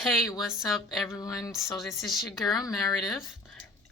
Hey, what's up, everyone? So, this is your girl Meredith,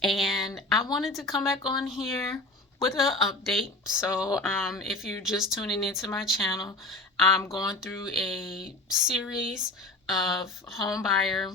and I wanted to come back on here with an update. So, if you're just tuning into my channel, I'm going through a series of home buyer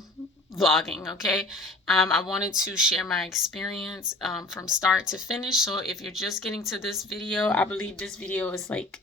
vlogging. Okay, I wanted to share my experience from start to finish. So, if you're just getting to this video, I believe this video is like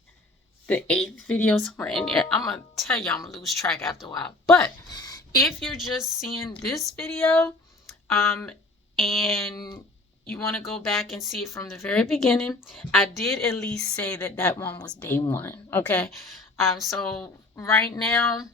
the 8th video somewhere in there. I'm gonna tell you, I'm gonna lose track after a while, but if you're just seeing this video and you want to go back and see it from the very beginning, I did at least say that one was day one. Okay, so right now,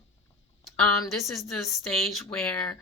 this is the stage where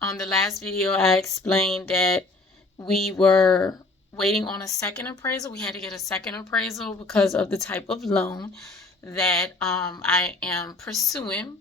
on the last video I explained that we were waiting on a second appraisal. We had to get a second appraisal because of the type of loan that I am pursuing,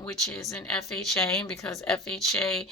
which is an FHA, because FHA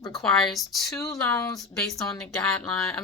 requires two loans based on the guideline.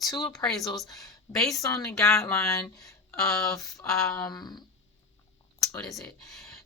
Two appraisals based on the guideline of what is it?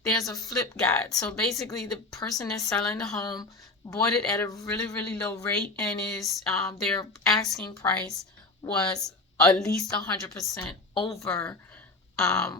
There's a flip guide. So basically, the person that's selling the home bought it at a really, really low rate, and is their asking price was at least 100% over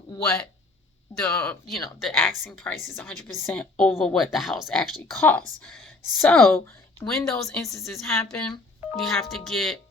what the asking price is 100% over what the house actually costs. So when those instances happen, you have to get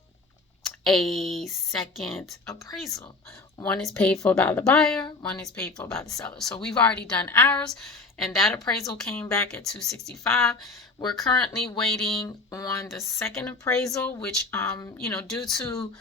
a second appraisal. One is paid for by the buyer, one is paid for by the seller. So we've already done ours, and that appraisal came back at $265. We're currently waiting on the second appraisal, which due to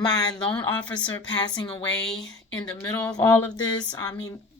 my loan officer passing away in the middle of all of this.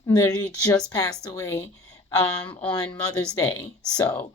Literally just passed away on Mother's Day. So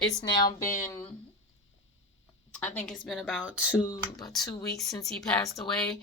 it's now been, I think it's been about 2 weeks since he passed away,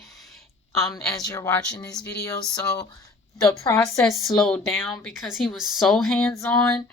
as you're watching this video. So the process slowed down because he was so hands-on,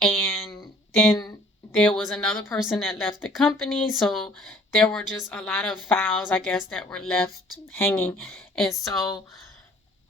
and then there was another person that left the company, so there were just a lot of files, I guess, that were left hanging. And so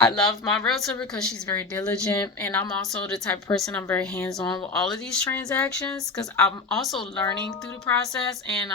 I love my realtor because she's very diligent, and I'm also the type of person, I'm very hands-on with all of these transactions because I'm also learning through the process, and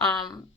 I'm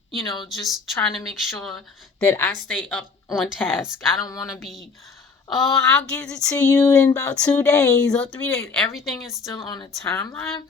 just trying to make sure that I stay up on task. I don't want to be, oh, I'll get it to you in about 2 days or 3 days. Everything is still on a timeline.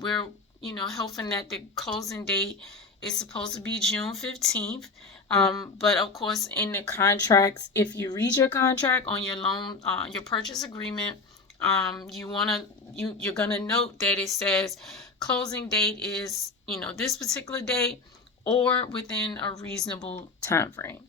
We're hoping that the closing date is supposed to be June 15th. But of course, in the contracts, if you read your contract on your loan, your purchase agreement, you're gonna note that it says closing date is this particular date or within a reasonable time frame.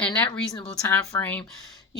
And that reasonable time frame,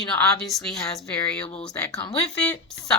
obviously has variables that come with it. So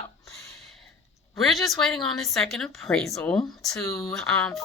we're just waiting on the second appraisal to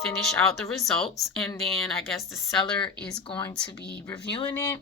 finish out the results, and then I guess the seller is going to be reviewing it,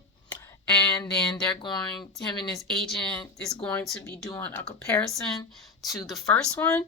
and then him and his agent is going to be doing a comparison to the first one,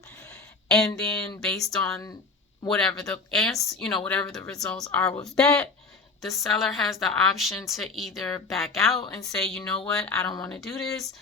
and then based on whatever the results are with that, the seller has the option to either back out and say, you know what, I don't want to do this,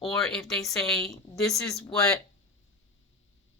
or if they say this is what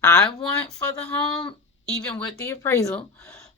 I want for the home, even with the appraisal,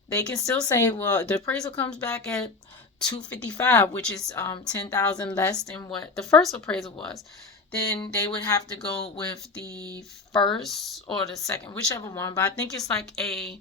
they can still say, well, the appraisal comes back at $255, which is $10,000 less than what the first appraisal was. Then they would have to go with the first or the second, whichever one. But I think it's like it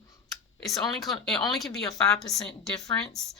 only can be a 5% difference.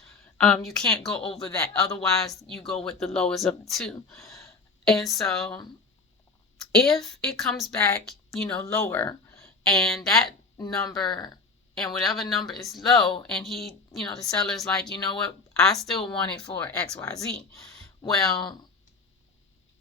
You can't go over that. Otherwise, you go with the lowest of the two. And so if it comes back, lower, and that number and whatever number is low, and the seller's like, you know what, I still want it for XYZ. Well,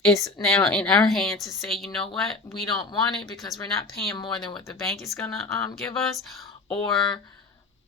it's now in our hand to say, you know what, we don't want it because we're not paying more than what the bank is gonna give us, or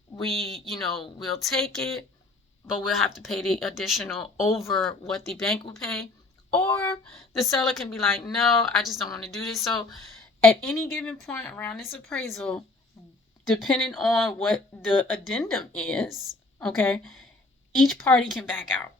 we'll take it, but we'll have to pay the additional over what the bank will pay. Or the seller can be like, no, I just don't want to do this. So at any given point around this appraisal, depending on what the addendum is, okay, each party can back out.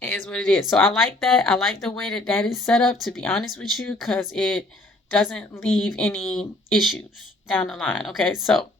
It is what it is. So I like that. I like the way that is set up, to be honest with you, because it doesn't leave any issues down the line. Okay, so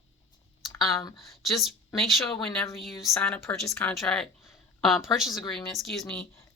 just make sure whenever you sign a purchase agreement,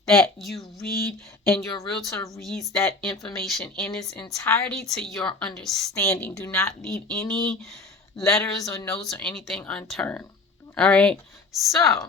that you read and your realtor reads that information in its entirety to your understanding. Do not leave any letters or notes or anything unturned. All right. So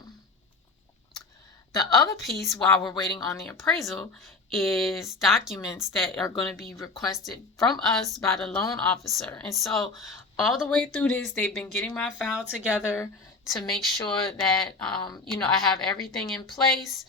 the other piece while we're waiting on the appraisal is documents that are going to be requested from us by the loan officer. And so all the way through this, they've been getting my file together to make sure that, I have everything in place.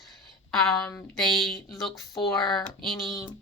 They look for anything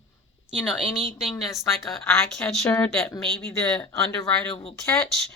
that's like an eye catcher that maybe the underwriter will catch,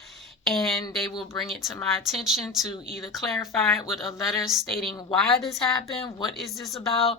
and they will bring it to my attention to either clarify it with a letter stating why this happened, what is this about.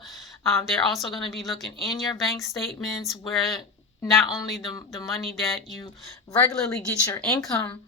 They're also going to be looking in your bank statements where not only the money that you regularly get your income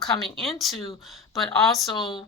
coming into, but also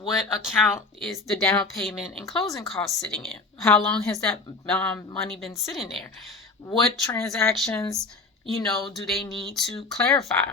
what account is the down payment and closing costs sitting in? How long has that money been sitting there? What transactions, do they need to clarify?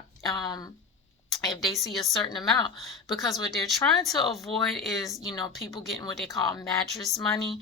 If they see a certain amount, because what they're trying to avoid is, people getting what they call mattress money,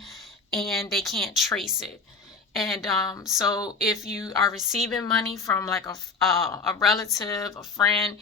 and they can't trace it. And so if you are receiving money from like a relative, a friend,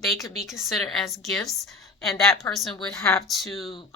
they could be considered as gifts, and that person would have to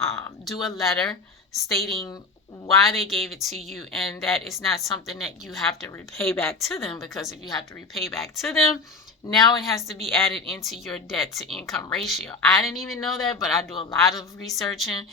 do a letter stating why they gave it to you, and that it's not something that you have to repay back to them, because if you have to repay back to them, now it has to be added into your debt to income ratio. I didn't even know that, but I do a lot of researching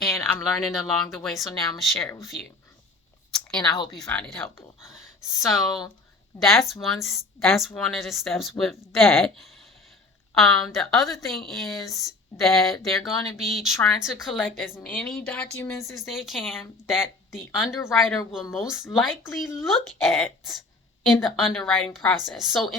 and I'm learning along the way. So now I'm going to share it with you, and I hope you find it helpful. So that's one of the steps with that. The other thing is that they're going to be trying to collect as many documents as they can that the underwriter will most likely look at in the underwriting process. So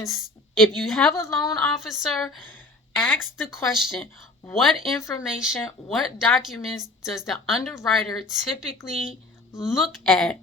if you have a loan officer, ask the question, what information, what documents does the underwriter typically look at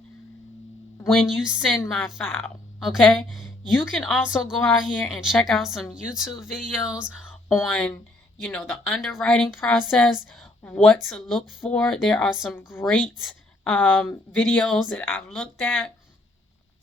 when you send my file? Okay. You can also go out here and check out some YouTube videos on, the underwriting process, what to look for. There are some great videos that I've looked at.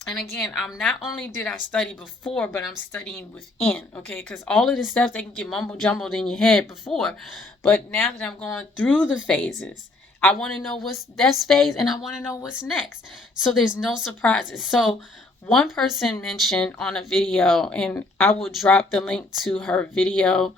And again, not only did I study before, but I'm studying within, okay? Because all of the stuff, they can get mumble jumbled in your head before. But now that I'm going through the phases, I want to know what's this phase, and I want to know what's next. So there's no surprises. So one person mentioned on a video, and I will drop the link to her video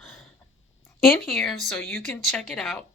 in here so you can check it out,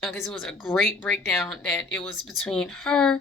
because it was a great breakdown that it was between her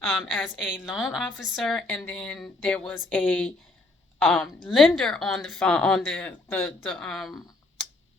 as a loan officer, and then there was a lender on the phone on the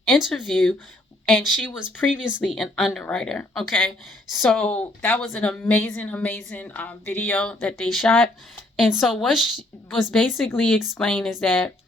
interview, and she was previously an underwriter. Okay, so that was an amazing video that they shot. And so what was basically explained is that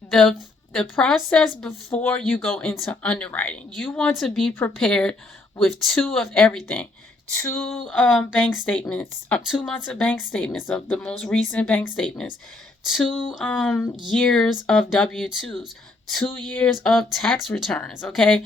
the process before you go into underwriting, you want to be prepared with 2 of everything. 2 bank statements, 2 months of bank statements, of the most recent bank statements, 2 years of W-2s, 2 years of tax returns, okay?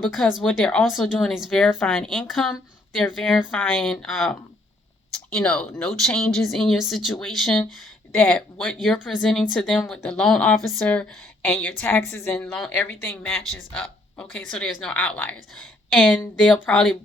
Because what they're also doing is verifying income. They're verifying, no changes in your situation, that what you're presenting to them with the loan officer and your taxes and loan, everything matches up, okay? So there's no outliers. And they'll probably,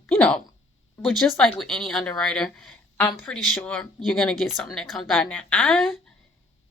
but just like with any underwriter, I'm pretty sure you're going to get something that comes by. Now, I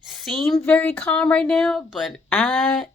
seem very calm right now, but I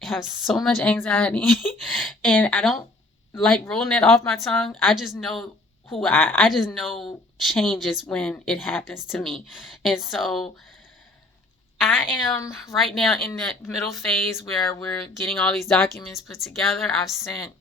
have so much anxiety and I don't like rolling it off my tongue. I just know I just know changes when it happens to me. And so I am right now in that middle phase where we're getting all these documents put together. I've sent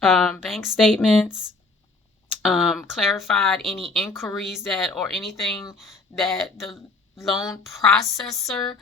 bank statements, clarified any inquiries or anything that the loan processor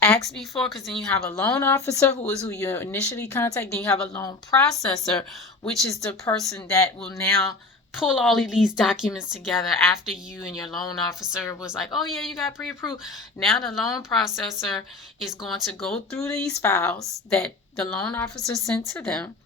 asked me for, because then you have a loan officer, who is who you initially contact, then you have a loan processor, which is the person that will now pull all of these documents together after you and your loan officer was like, oh yeah, you got pre-approved. Now the loan processor is going to go through these files that the loan officer sent to them.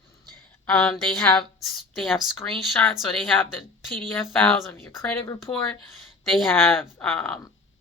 They have screenshots, or they have the PDF files of your credit report. They have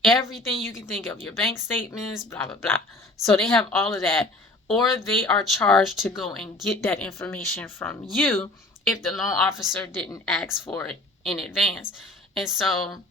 everything you can think of, your bank statements, blah blah blah. So they have all of that, or they are charged to go and get that information from you if the loan officer didn't ask for it in advance. And so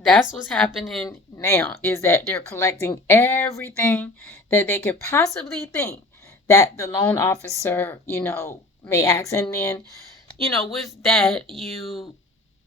that's what's happening now, is that they're collecting everything that they could possibly think that the loan officer, may ask. And then, with that, you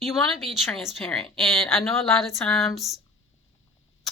want to be transparent. And I know a lot of times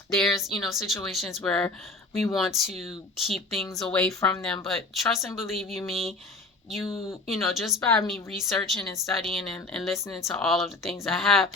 there's, situations where we want to keep things away from them, but trust and believe me, just by me researching and studying and listening to all of the things I have,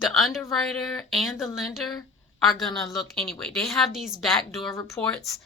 the underwriter and the lender are going to look anyway. They have these backdoor reports,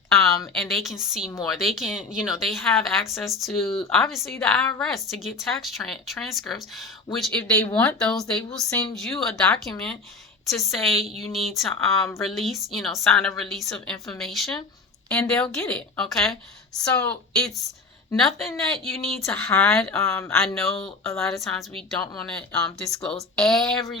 and they can see more. They can, they have access to, obviously, the IRS to get tax transcripts, which if they want those, they will send you a document to say you need to release, sign a release of information, and they'll get it, okay? So it's nothing that you need to hide. I know a lot of times we don't want to disclose every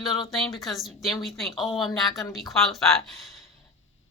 little thing, because then we think, oh, I'm not going to be qualified.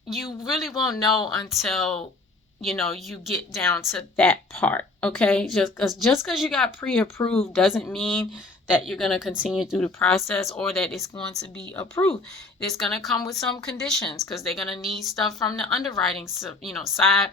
You really won't know until, you get down to that part, okay? Just because you got pre-approved doesn't mean that you're going to continue through the process or that it's going to be approved. It's going to come with some conditions, because they're going to need stuff from the underwriting, side.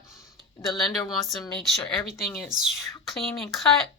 The lender wants to make sure everything is clean and cut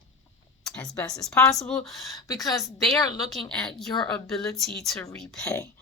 as best as possible, because they are looking at your ability to repay.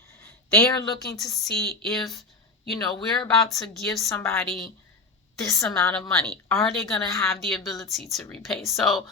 They are looking to see if, we're about to give somebody this amount of money. Are they going to have the ability to repay? So,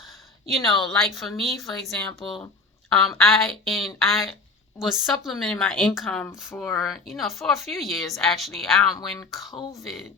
like for me, for example, I was supplementing my income for a few years, actually, when COVID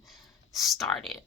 started.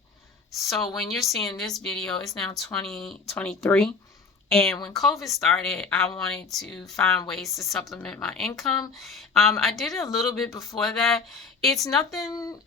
So when you're seeing this video, it's now 2023. And when COVID started, I wanted to find ways to supplement my income. I did it a little bit before that. It's nothing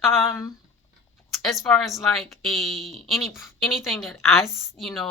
as far as like anything that I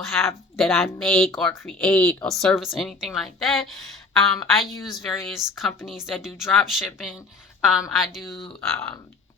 have, that I make or create or service or anything like that. I use various companies that do drop shipping. I do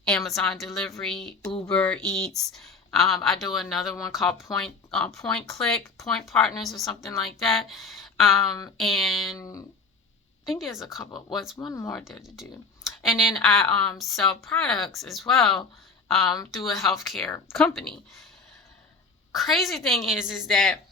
Amazon delivery, Uber Eats. I do another one called Point Partners or something like that. And I think there's one more there to do. And then I sell products as well through a healthcare company. Crazy thing is that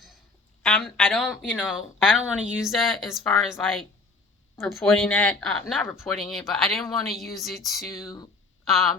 I don't want to use that as far as like reporting that, not reporting it, but I didn't want to use it to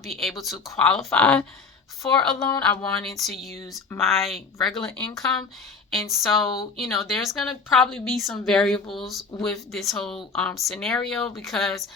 be able to qualify for a loan. I wanted to use my regular income. And so, there's going to probably be some variables with this whole scenario, because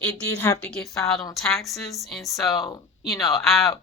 it did have to get filed on taxes. And so, I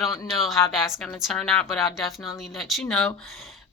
don't know how that's going to turn out, but I'll definitely let you know.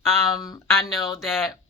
I know that,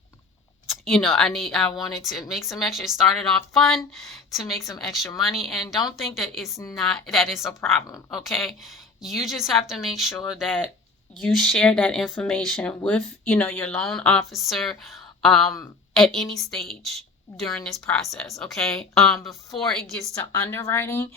I wanted to make some extra, started off fun to make some extra money, and don't think that it's a problem. Okay. You just have to make sure that you share that information with, your loan officer, at any stage during this process. Okay. Before it gets to underwriting,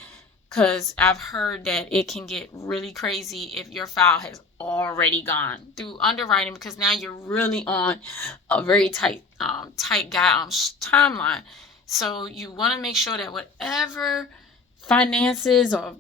because I've heard that it can get really crazy if your file has already gone through underwriting, because now you're really on a very tight timeline. So you want to make sure that whatever finances or,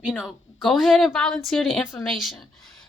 go ahead and volunteer the information,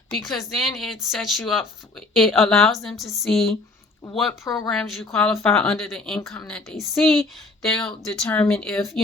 because then it sets you up. It allows them to see what programs you qualify under the income that they see. They'll determine if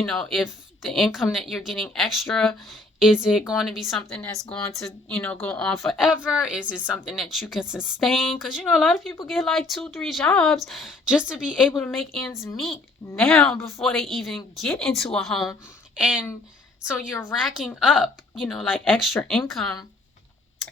the income that you're getting extra, is it going to be something that's going to, go on forever? Is it something that you can sustain? Because, a lot of people get like 2-3 jobs just to be able to make ends meet now before they even get into a home. And so you're racking up, like extra income,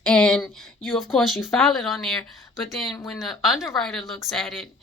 and you, of course, you file it on there. But then when the underwriter looks at it,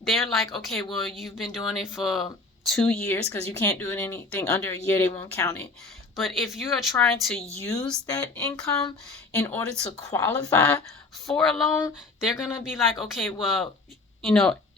they're like, okay, well, you've been doing it for 2 years, because you can't do it anything under a year, they won't count it. But if you are trying to use that income in order to qualify for a loan, they're going to be like, okay, well,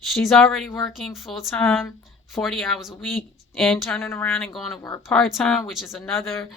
she's already working full time, 40 hours a week, and turning around and going to work part time, which is another,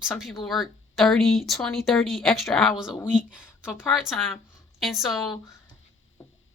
some people work 30 extra hours a week for part time. And so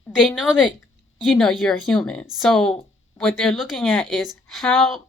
they know that, you're a human. So what they're looking at is how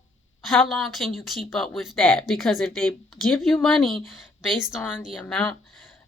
long can you keep up with that? Because if they give you money based on the amount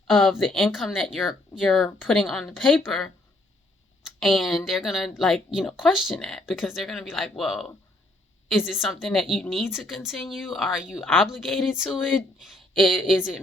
of the income that you're putting on the paper, and they're gonna question that, because they're gonna be like, well, is it something that you need to continue? Are you obligated to it? Is it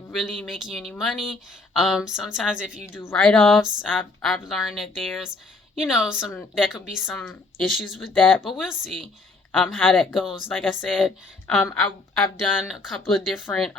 really making you any money? Sometimes if you do write-offs, I've learned that there's, there could be some issues with that, but we'll see how that goes. Like I said, I've done a couple of different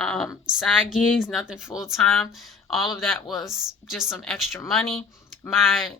side gigs, nothing full-time. All of that was just some extra money. My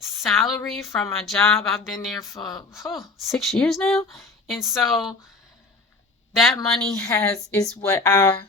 salary from my job, I've been there for 6 years now, and so that money is what I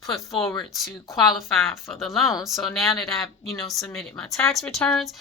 put forward to qualify for the loan. So now that I've submitted my tax returns,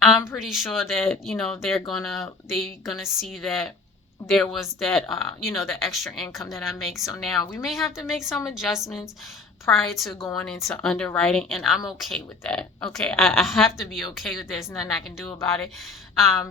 I'm pretty sure that they're gonna see that there was that the extra income that I make. So now we may have to make some adjustments prior to going into underwriting, and I'm okay with that. Okay, I have to be okay with this. Nothing I can do about it.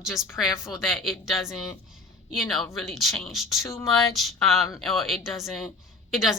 Just prayerful that it doesn't really change too much, or it doesn't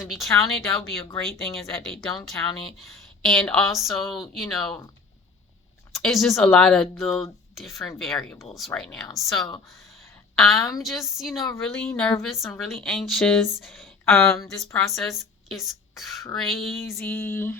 be counted. That would be a great thing, is that they don't count it. And also, it's just a lot of little different variables right now. So I'm just, really nervous. I'm really anxious. This process is crazy.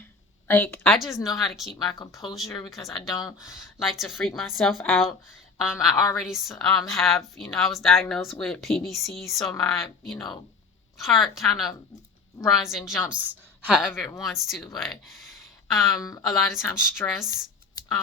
Like, I just know how to keep my composure, because I don't like to freak myself out. I already have, I was diagnosed with PBC, so my, heart kind of runs and jumps however it wants to. But a lot of times stress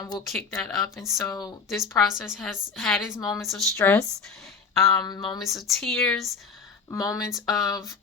will kick that up. And so this process has had its moments of stress, moments of tears, moments of,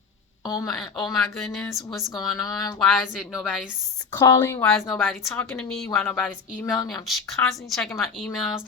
oh my goodness, what's going on? Why is it nobody's calling? Why is nobody talking to me? Why nobody's emailing me? I'm constantly checking my emails.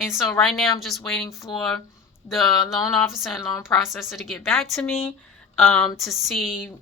And so right now I'm just waiting for the loan officer and loan processor to get back to me, to see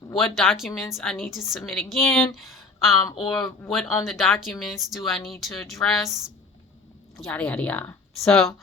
what documents I need to submit again, or what on the documents do I need to address, yada, yada, yada. So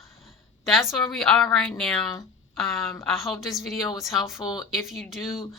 that's where we are right now. I hope this video was helpful. If you do,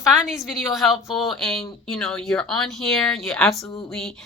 find this video helpful, and, you're on here, you're absolutely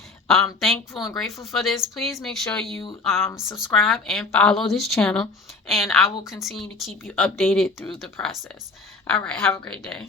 thankful and grateful for this, please make sure you subscribe and follow this channel, and I will continue to keep you updated through the process. All right, have a great day.